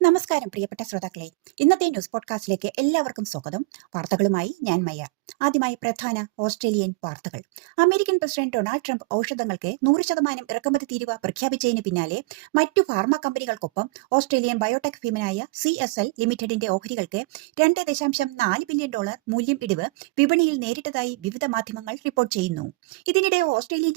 നമസ്കാരം പ്രിയപ്പെട്ട ശ്രോതാക്കളെ. ഇന്നത്തെ ന്യൂസ് പോഡ്കാസ്റ്റിലേക്ക് എല്ലാവർക്കും സ്വാഗതം. വാർത്തകളുമായി ഞാൻ മയ്യ. ആദ്യമായി പ്രധാന ഓസ്ട്രേലിയൻ വാർത്തകൾ. അമേരിക്കൻ പ്രസിഡന്റ് ഡൊണാൾഡ് ട്രംപ് ഔഷധങ്ങൾക്ക് 100% ഇറക്കുമതി തീരുവ പ്രഖ്യാപിച്ചതിന് പിന്നാലെ മറ്റു ഫാർമ കമ്പനികൾക്കൊപ്പം ഓസ്ട്രേലിയൻ ബയോടെക് ഭീമനായ CSL ലിമിറ്റഡിന്റെ ഓഹരികൾക്ക് $2.4 ബില്യൺ മൂല്യം ഇടിവ് വിപണിയിൽ നേരിട്ടതായി വിവിധ മാധ്യമങ്ങൾ റിപ്പോർട്ട് ചെയ്യുന്നു. ഇതിനിടെ ഓസ്ട്രേലിയൻ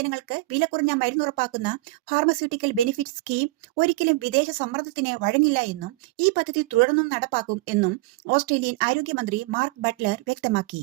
ജനങ്ങൾക്ക് വില കുറഞ്ഞ മരുന്നുറപ്പാക്കുന്ന ഫാർമസ്യൂട്ടിക്കൽ ബെനിഫിറ്റ് സ്കീം ഒരിക്കലും വിദേശ സമ്മർദ്ദത്തിന് വഴങ്ങില്ല എന്നും ഈ പദ്ധതി തുടർന്നും നടപ്പാക്കും എന്നും ഓസ്ട്രേലിയൻ ആരോഗ്യമന്ത്രി മാർക്ക് ബട്ട്ലർ വ്യക്തമാക്കി.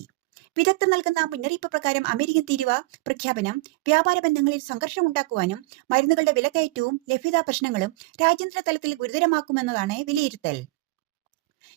വിദഗ്ധർ നൽകുന്ന മുന്നറിയിപ്പ് പ്രകാരം അമേരിക്കൻ തീരുവ പ്രഖ്യാപനം വ്യാപാര ബന്ധങ്ങളിൽ സംഘർഷമുണ്ടാക്കുവാനും മരുന്നുകളുടെ വിലക്കയറ്റവും ലഭ്യതാ പ്രശ്നങ്ങളും രാജ്യാന്തര തലത്തിൽ ഗുരുതരമാക്കുമെന്നതാണ് വിലയിരുത്തൽ.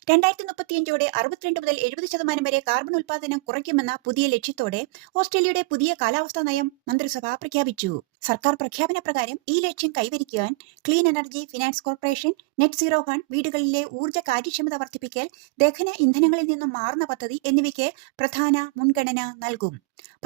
2035 62 മുതൽ 70% വരെ കാർബൺ ഉൽപാദനം കുറയ്ക്കുമെന്ന പുതിയ ലക്ഷ്യത്തോടെ ഓസ്ട്രേലിയയുടെ പുതിയ കാലാവസ്ഥാ നയം മന്ത്രിസഭ പ്രഖ്യാപിച്ചു. സർക്കാർ പ്രഖ്യാപന പ്രകാരം ഈ ലക്ഷ്യം കൈവരിക്കുവാൻ clean energy finance corporation, net zero fund, വീടുകളിലെ ഊർജ്ജ കാര്യക്ഷമത വർദ്ധിപ്പിക്കൽ, ദഹന ഇന്ധനങ്ങളിൽ നിന്നും മാറുന്ന പദ്ധതി എന്നിവയ്ക്ക് പ്രധാന മുൻഗണന നൽകും.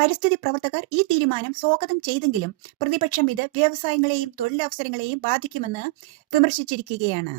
പരിസ്ഥിതി പ്രവർത്തകർ ഈ തീരുമാനം സ്വാഗതം ചെയ്തെങ്കിലും പ്രതിപക്ഷം ഇത് വ്യവസായങ്ങളെയും തൊഴിലവസരങ്ങളെയും ബാധിക്കുമെന്ന് വിമർശിച്ചിരിക്കുകയാണ്.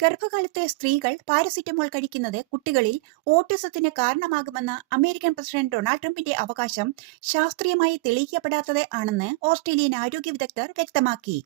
ഗർഭകാലത്തെ സ്ത്രീകൾ പാരസിറ്റമോൾ കഴിക്കുന്നത് കുട്ടികളിൽ ഓട്ടിസത്തിന് കാരണമാകുമെന്ന അമേരിക്കൻ പ്രസിഡന്റ് ഡൊണാൾഡ് ട്രംപിന്റെ അവകാശം ശാസ്ത്രീയമായി തെളിയിക്കപ്പെടാത്തത് ആണെന്ന് ഓസ്ട്രേലിയൻ ആരോഗ്യ വിദഗ്ധർ വ്യക്തമാക്കി.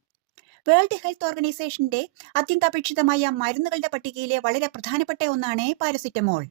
വേൾഡ് ഹെൽത്ത് ഓർഗനൈസേഷന്റെ അത്യന്താപേക്ഷിതമായ മരുന്നുകളുടെ പട്ടികയിലെ വളരെ പ്രധാനപ്പെട്ട ഒന്നാണ് paracetamol.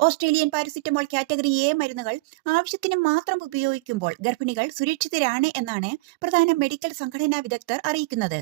Australian paracetamol category A മരുന്നുകൾ ആവശ്യത്തിന് മാത്രം ഉപയോഗിക്കുമ്പോൾ ഗർഭിണികൾ സുരക്ഷിതരാണ് എന്നാണ് പ്രധാന മെഡിക്കൽ സംഘടനാ വിദഗ്ധർ അറിയിക്കുന്നത്.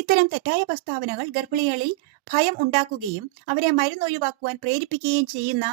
ഇത്തരം തെറ്റായ പ്രസ്താവനകൾ ഗർഭിണികളിൽ ഭയം ഉണ്ടാക്കുകയും അവരെ മരുന്ന് ഒഴിവാക്കുവാൻ പ്രേരിപ്പിക്കുകയും ചെയ്യുന്ന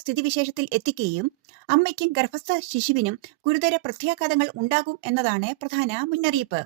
സ്ഥിതിവിശേഷത്തിൽ എത്തിക്കുകയും അമ്മയ്ക്കും ഗർഭസ്ഥ ശിശുവിനും ഗുരുതര പ്രത്യാഘാതങ്ങൾ ഉണ്ടാകും എന്നതാണ് പ്രധാന മുന്നറിയിപ്പ്.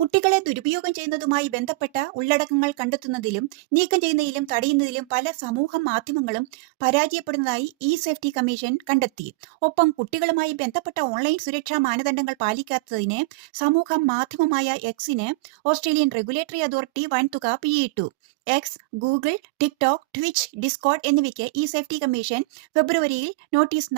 കുട്ടികളെ ദുരുപയോഗം ചെയ്യുന്നതുമായി ബന്ധപ്പെട്ട ഉള്ളടക്കങ്ങൾ കണ്ടെത്തുന്നതിലും നീക്കം ചെയ്യുന്നതിലും തടയുന്നതിലും പല സമൂഹ മാധ്യമങ്ങളും പരാജയപ്പെടുന്നതായി സേഫ്റ്റി കമ്മീഷൻ കണ്ടെത്തി. ഒപ്പം കുട്ടികളുമായി ബന്ധപ്പെട്ട ഓൺലൈൻ സുരക്ഷാ മാനദണ്ഡങ്ങൾ പാലിക്കാത്തതിന് സമൂഹ മാധ്യമമായ എക്സിന് ഓസ്ട്രേലിയൻ റെഗുലേറ്ററി അതോറിറ്റി വൻതുക പിഴയിട്ടു. X, Google, TikTok, Twitch, Discord എന്നിവയ്ക്ക് സേഫ്റ്റി കമ്മീഷൻ ഫെബ്രുവരിയിൽ നോട്ടീസ്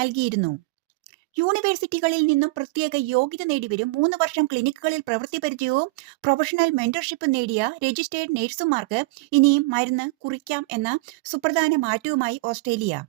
നൽകിയിരുന്നു. യൂണിവേഴ്സിറ്റികളിൽ നിന്നും പ്രത്യേക യോഗ്യത നേടിവരും 3 വർഷം ക്ലിനിക്കുകളിൽ പ്രവൃത്തി പരിചയവും പ്രൊഫഷണൽ മെന്റർഷിപ്പും നേടിയ രജിസ്റ്റേർഡ് നഴ്സുമാർക്ക് ഇനിയും മരുന്ന് കുറിക്കാം എന്ന സുപ്രധാന മാറ്റവുമായി ഓസ്ട്രേലിയ.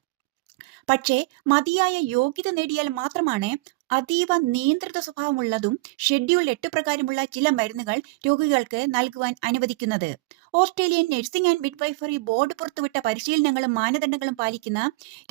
പക്ഷേ മതിയായ യോഗ്യത നേടിയാൽ മാത്രമാണ് അതീവ നിയന്ത്രിത സ്വഭാവമുള്ളതും ഷെഡ്യൂൾ 8 പ്രകാരമുള്ള ചില മരുന്നുകൾ രോഗികൾക്ക് നൽകുവാൻ അനുവദിക്കുന്നത്. Australian nursing and midwifery board പുറത്തുവിട്ട പരിശീലനങ്ങളും മാനദണ്ഡങ്ങളും പാലിക്കുന്ന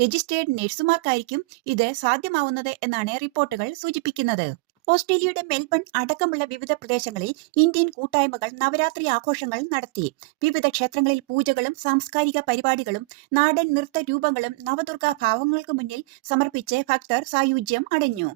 രജിസ്റ്റേർഡ് നഴ്സുമാർക്കായിരിക്കും ഇത് സാധ്യമാവുന്നത് എന്നാണ് റിപ്പോർട്ടുകൾ സൂചിപ്പിക്കുന്നത്. ഓസ്ട്രേലിയയുടെ മെൽബൺ അടക്കമുള്ള വിവിധ പ്രദേശങ്ങളിൽ ഇന്ത്യൻ കൂട്ടായ്മകൾ നവരാത്രി ആഘോഷങ്ങൾ നടത്തി. വിവിധ ക്ഷേത്രങ്ങളിൽ പൂജകളും സാംസ്കാരിക പരിപാടികളും നാടൻ നൃത്ത രൂപങ്ങളും നവദുർഗാ ഭാവങ്ങൾക്ക് മുന്നിൽ സമർപ്പിച്ച് ഭക്തർ സായുജ്യം അടഞ്ഞു.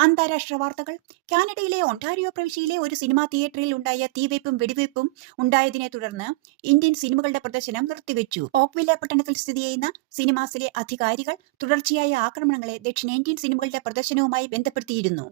അന്താരാഷ്ട്ര വാർത്തകൾ. കാനഡയിലെ ഒണ്ടാരിയോ പ്രവിശ്യയിലെ ഒരു സിനിമാ തിയേറ്ററിൽ ഉണ്ടായ തീവയ്പും വെടിവയ്പും ഉണ്ടായതിനെ തുടർന്ന് ഇന്ത്യൻ സിനിമകളുടെ പ്രദർശനം നിർത്തിവെച്ചു. ഓക്വില്ല പട്ടണത്തിൽ സ്ഥിതി ചെയ്യുന്ന സിനിമാസിലെ അധികാരികൾ തുടർച്ചയായ ആക്രമണങ്ങളെ ദക്ഷിണേന്ത്യൻ സിനിമകളുടെ പ്രദർശനവുമായി ബന്ധപ്പെടുത്തിയിരുന്നു.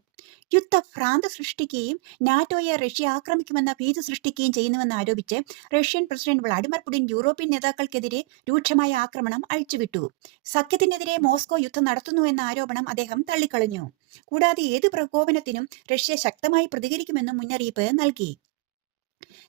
യുദ്ധഭ്രാന്ത് സൃഷ്ടിക്കുകയും നാറ്റോയെ റഷ്യ ആക്രമിക്കുമെന്ന ഭീതി സൃഷ്ടിക്കുകയും ചെയ്യുന്നുവെന്ന് ആരോപിച്ച് Russian president Vladimir Putin European നേതാക്കൾക്കെതിരെ രൂക്ഷമായ ആക്രമണം അഴിച്ചുവിട്ടു. സഖ്യത്തിനെതിരെ മോസ്കോ യുദ്ധം നടത്തുന്നുവെന്ന ആരോപണം അദ്ദേഹം തള്ളിക്കളഞ്ഞു. കൂടാതെ ഏത് പ്രകോപനത്തിനും റഷ്യ ശക്തമായി പ്രതികരിക്കുമെന്നും മുന്നറിയിപ്പ് നൽകി.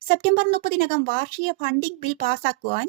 സെപ്റ്റംബർ 30-നകം വാർഷിക ഫണ്ടിംഗ് ബിൽ പാസാക്കുവാൻ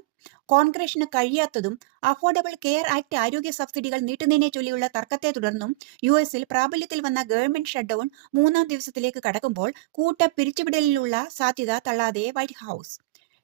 കോൺഗ്രസിന് കഴിയാത്തതും അഫോർഡബിൾ കെയർ ആക്ട് ആരോഗ്യ സബ്സിഡികൾ നീട്ടുന്നതിനെ ചൊല്ലിയുള്ള തർക്കത്തെ തുടർന്നും US-ൽ പ്രാബല്യത്തിൽ വന്ന ഗവൺമെന്റ് ഷട്ട്ഡൌൺ 3-ാം ദിവസത്തിലേക്ക് കടക്കുമ്പോൾ കൂട്ട പിരിച്ചുവിടലിനുള്ള സാധ്യത തള്ളാതെ വൈറ്റ് ഹൌസ്.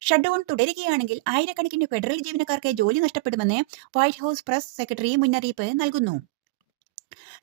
ഷട്ട്ഡൌൺ തുടരുകയാണെങ്കിൽ ആയിരക്കണക്കിന് ഫെഡറൽ ജീവനക്കാർക്ക് ജോലി നഷ്ടപ്പെടുമെന്ന് വൈറ്റ് ഹൌസ് പ്രസ് സെക്രട്ടറി മുന്നറിയിപ്പ് നൽകുന്നു.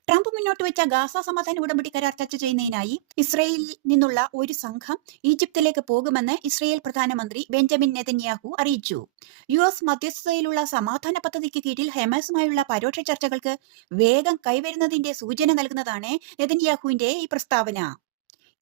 ട്രംപ് മുന്നോട്ട് വെച്ച ഗാസ സമാധാന ഉടമ്പടി കരാർ ചർച്ച ചെയ്യുന്നതിനായി ഇസ്രയേലിൽ നിന്നുള്ള ഒരു സംഘം ഈജിപ്തിലേക്ക് പോകുമെന്ന് ഇസ്രയേൽ പ്രധാനമന്ത്രി ബെഞ്ചമിൻ നെതന്യാഹു അറിയിച്ചു. US മധ്യസ്ഥതയിലുള്ള സമാധാന പദ്ധതിക്ക് കീഴിൽ ഹമാസുമായുള്ള പരോക്ഷ ചർച്ചകൾക്ക് വേഗം കൈവരുന്നതിന്റെ സൂചന നൽകുന്നതാണ് നെതന്യാഹുവിന്റെ ഈ പ്രസ്താവന.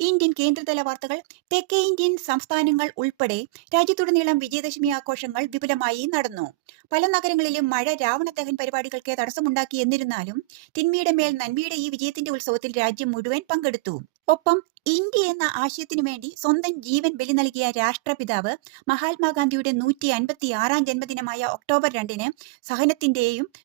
ഇന്ത്യൻ കേന്ദ്രതല വാർത്തകൾ. തെക്കേ ഇന്ത്യൻ സംസ്ഥാനങ്ങൾ ഉൾപ്പെടെ രാജ്യത്തുടനീളം വിജയദശമി ആഘോഷങ്ങൾ വിപുലമായി നടന്നു. പല നഗരങ്ങളിലും മഴ രാവണദഹൻ പരിപാടികൾക്ക് തടസ്സമുണ്ടാക്കി. എന്നിരുന്നാലും തിന്മയുടെ മേൽ നന്മയുടെ ഈ വിജയത്തിന്റെ ഉത്സവത്തിൽ രാജ്യം മുഴുവൻ പങ്കെടുത്തു. ഒപ്പം ഇന്ത്യ എന്ന ആശയത്തിനു വേണ്ടി സ്വന്തം ജീവൻ ബലി നൽകിയ രാഷ്ട്രപിതാവ് മഹാത്മാഗാന്ധിയുടെ 156-ാം ജന്മദിനമായ ഒക്ടോബർ 2-ന് സഹനത്തിന്റെയും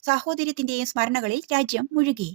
സാഹോദര്യത്തിന്റെയും സ്മരണകളിൽ രാജ്യം മുഴുകി.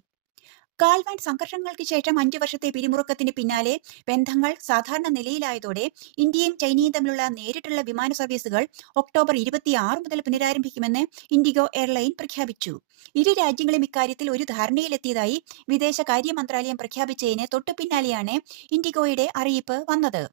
ഗാൽവാൻ സംഘർഷങ്ങൾക്ക് ശേഷം 5 വർഷത്തെ പിരിമുറുക്കത്തിന് പിന്നാലെ ബന്ധങ്ങൾ സാധാരണ നിലയിലായതോടെ ഇന്ത്യയും ചൈനയും തമ്മിലുള്ള നേരിട്ടുള്ള വിമാന സർവീസുകൾ ഒക്ടോബർ 26 മുതൽ പുനരാരംഭിക്കുമെന്ന് ഇൻഡിഗോ എയർലൈൻ പ്രഖ്യാപിച്ചു. ഇരു രാജ്യങ്ങളും ഇക്കാര്യത്തിൽ ഒരു ധാരണയിലെത്തിയതായി വിദേശകാര്യ മന്ത്രാലയം പ്രഖ്യാപിച്ചതിന് തൊട്ടു പിന്നാലെയാണ് ഇൻഡിഗോയുടെ അറിയിപ്പ് വന്നത്.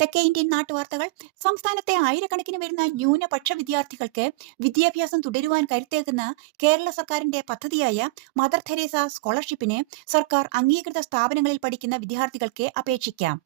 തെക്കേ ഇന്ത്യൻ നാട്ടുവാർത്തകൾ. സംസ്ഥാനത്തെ ആയിരക്കണക്കിന് വരുന്ന ന്യൂനപക്ഷ വിദ്യാർത്ഥികൾക്ക് വിദ്യാഭ്യാസം തുടരുവാൻ കരുത്തേകുന്ന കേരള സർക്കാരിന്റെ പദ്ധതിയായ മദർ തെരേസ സ്കോളർഷിപ്പിന് സർക്കാർ അംഗീകൃത സ്ഥാപനങ്ങളിൽ പഠിക്കുന്ന വിദ്യാർത്ഥികൾക്ക് അപേക്ഷിക്കാം.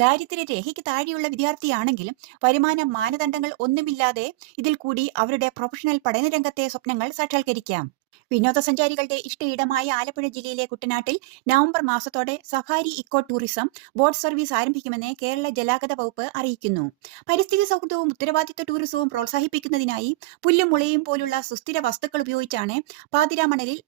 ദാരിദ്ര്യരേഖയ്ക്ക് താഴെയുള്ള വിദ്യാർത്ഥിയാണെങ്കിലും വരുമാന മാനദണ്ഡങ്ങൾ ഒന്നുമില്ലാതെ ഇതിൽ കൂടി അവരുടെ പ്രൊഫഷണൽ പഠനരംഗത്തെ സ്വപ്നങ്ങൾ സാക്ഷാത്കരിക്കാം. വിനോദസഞ്ചാരികളുടെ ഇഷ്ടയിടമായ ആലപ്പുഴ ജില്ലയിലെ കുട്ടനാട്ടിൽ നവംബർ മാസത്തോടെ safari eco tourism boat service ആരംഭിക്കുമെന്ന് കേരള ജലാഗത വകുപ്പ് അറിയിക്കുന്നു. പരിസ്ഥിതി സൗഹൃദവും ഉത്തരവാദിത്വ ടൂറിസവും പ്രോത്സാഹിപ്പിക്കുന്നതിനായി പുല്ലും മുളയും പോലുള്ള സുസ്ഥിര വസ്തുക്കൾ ഉപയോഗിച്ചാണ് പാതിരാമണലിൽ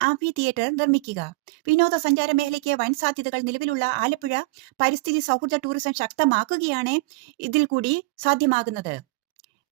ആംഫി തിയേറ്റർ നിർമ്മിക്കുക. വിനോദസഞ്ചാര മേഖലയ്ക്ക് വൻ സാധ്യതകൾ നിലവിലുള്ള ആലപ്പുഴ പരിസ്ഥിതി സൗഹൃദ ടൂറിസം ശക്തമാക്കുകയാണ് ഇതിൽ കൂടി സാധ്യമാകുന്നത്.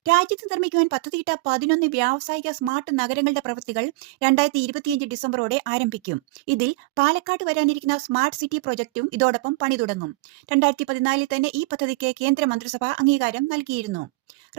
രാജ്യത്ത് നിർമ്മിക്കുവാൻ പദ്ധതിയിട്ട 11 വ്യാവസായിക സ്മാർട്ട് നഗരങ്ങളുടെ പ്രവൃത്തികൾ 2025 ഡിസംബറോടെ ആരംഭിക്കും. ഇതിൽ പാലക്കാട് വരാനിരിക്കുന്ന സ്മാർട്ട് സിറ്റി പ്രൊജക്ടും ഇതോടൊപ്പം പണി തുടങ്ങും. 2014 തന്നെ ഈ പദ്ധതിക്ക് കേന്ദ്ര മന്ത്രിസഭ അംഗീകാരം നൽകിയിരുന്നു.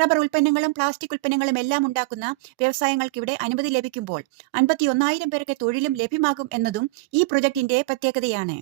റബ്ബർ ഉൽപ്പന്നങ്ങളും പ്ലാസ്റ്റിക് ഉൽപ്പന്നങ്ങളും എല്ലാം ഉണ്ടാക്കുന്ന വ്യവസായങ്ങൾക്ക് ഇവിടെ അനുമതി ലഭിക്കുമ്പോൾ 51,000 പേർക്ക് തൊഴിലും ലഭ്യമാകും എന്നതും ഈ പ്രൊജക്ടിന്റെ പ്രത്യേകതയാണ്.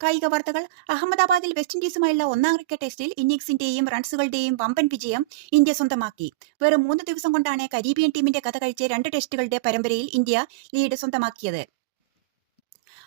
കായിക വാർത്തകൾ. അഹമ്മദാബാദിൽ വെസ്റ്റ് ഇൻഡീസുമായുള്ള 1-ാം ക്രിക്കറ്റ് ടെസ്റ്റിൽ ഇന്നിംഗ്സിന്റെയും റൺസുകളുടെയും വമ്പൻ വിജയം ഇന്ത്യ സ്വന്തമാക്കി. വെറും 3 ദിവസം കൊണ്ടാണ് കരീബിയൻ ടീമിന്റെ കഥ കഴിച്ച് 2 ടെസ്റ്റുകളുടെ പരമ്പരയിൽ ഇന്ത്യ ലീഡ് സ്വന്തമാക്കിയത്.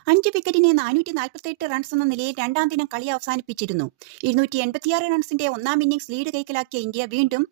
5 വിക്കറ്റിന് 448 റൺസ് എന്ന നിലയിൽ 2-ാം ദിനം കളി അവസാനിപ്പിച്ചിരുന്നു. 286 റൺസിന്റെ 1-ാം ഇന്നിംഗ്സ് ലീഡ് കൈക്കലാക്കിയ ഇന്ത്യ വീണ്ടും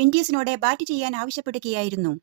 വിൻഡീസിനോട് ബാറ്റ് ചെയ്യാൻ ആവശ്യപ്പെടുകയായിരുന്നു.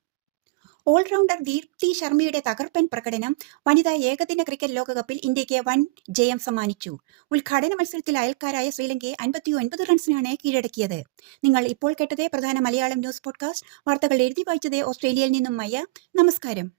ഓൾറൗണ്ടർ ദീപ്തി ശർമ്മയുടെ തകർപ്പൻ പ്രകടനം വനിതാ ഏകദിന ക്രിക്കറ്റ് ലോകകപ്പിൽ ഇന്ത്യക്ക് വൻ ജയം സമ്മാനിച്ചു. ഉദ്ഘാടന മത്സരത്തിൽ അയൽക്കാരായ ശ്രീലങ്കയെ 59 റൺസിനാണ് കീഴടക്കിയത്. നിങ്ങൾ ഇപ്പോൾ കേട്ടത് പ്രധാന മലയാളം ന്യൂസ് പോഡ്കാസ്റ്റ്. വാർത്തകൾ എഴുതി വായിച്ചത് ഓസ്ട്രേലിയയിൽ നിന്നും മയ്യ. നമസ്കാരം.